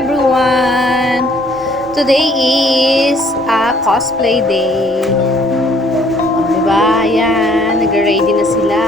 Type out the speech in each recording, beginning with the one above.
everyone! Today is a cosplay day. Diba? Ayan, nag-ready na sila.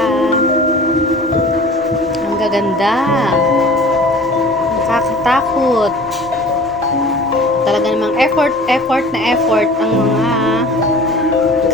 Ang gaganda. Nakakatakot. Talaga namang effort na effort ang mga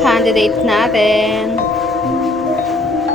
candidate natin.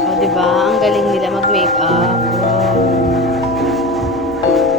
O, diba? Ang galing nila mag-makeup.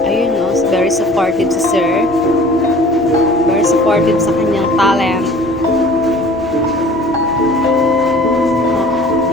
Ayun, no? Very supportive si Sir. Very supportive sa kanyang talent.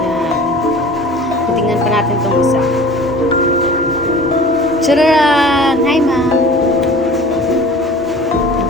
Yan. Tingnan pa natin itong isa. Tcharan! Hi, ma'am!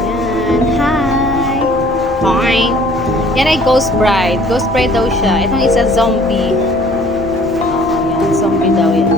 Ayan. Hi! Hi! Yan ay Ghost Bride. Ghost Bride daw siya. Itong isa zombie. Yan. Zombie daw yan.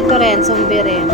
Ito rin. Zombie rin.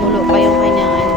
Kumulo pa yung kanyang ano.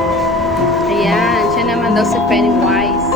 Ayan. Siya naman daw si Pennywise.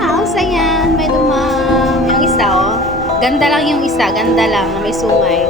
House, ayan. May dumam. Yung isa, oh. Ganda lang yung isa. Ganda lang. Na may sungay.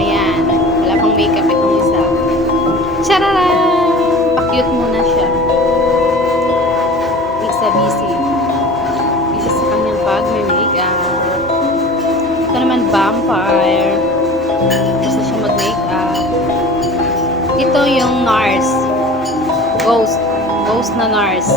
Ayan. Wala pang makeup itong isa. Tcharan! Pa-cute muna siya. Isa busy. Busy sa kanyang pag may makeup. Ito naman vampire. Gusto siya mag-makeup. Ito yung nurse. Ghost. Ghost na nurse.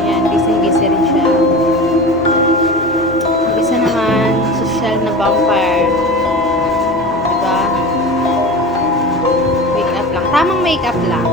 Ayan, busy rin siya. Isa naman, social na vampire. Diba? Makeup lang. Tamang makeup lang.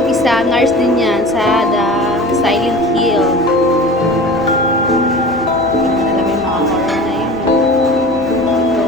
Yung isa, nurse din yan sa The Silent Hill. Alam mo yung mga horror na yun. Ito.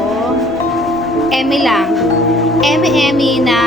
Emmy lang. Emmy na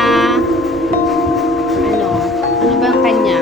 ano ba ang kanya?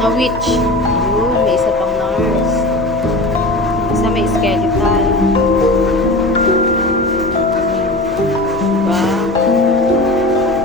Na witch. Ayun, may isa pang nurse. Isa may skeletal. Diba?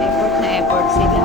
Effort na effort sila.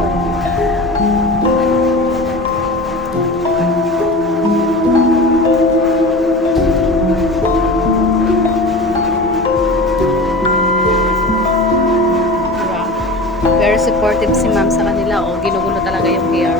Very supportive si ma'am sa kanila. O, ginugulo talaga yung PR.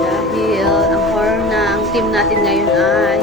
Dahil ang horror na ang team natin ngayon ay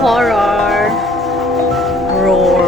horror roar.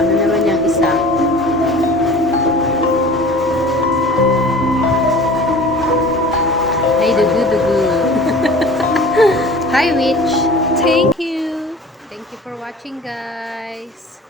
Ano naman yung isa? Ay, dugu-dugu. Hi, witch. Thank you. Thank you for watching, guys.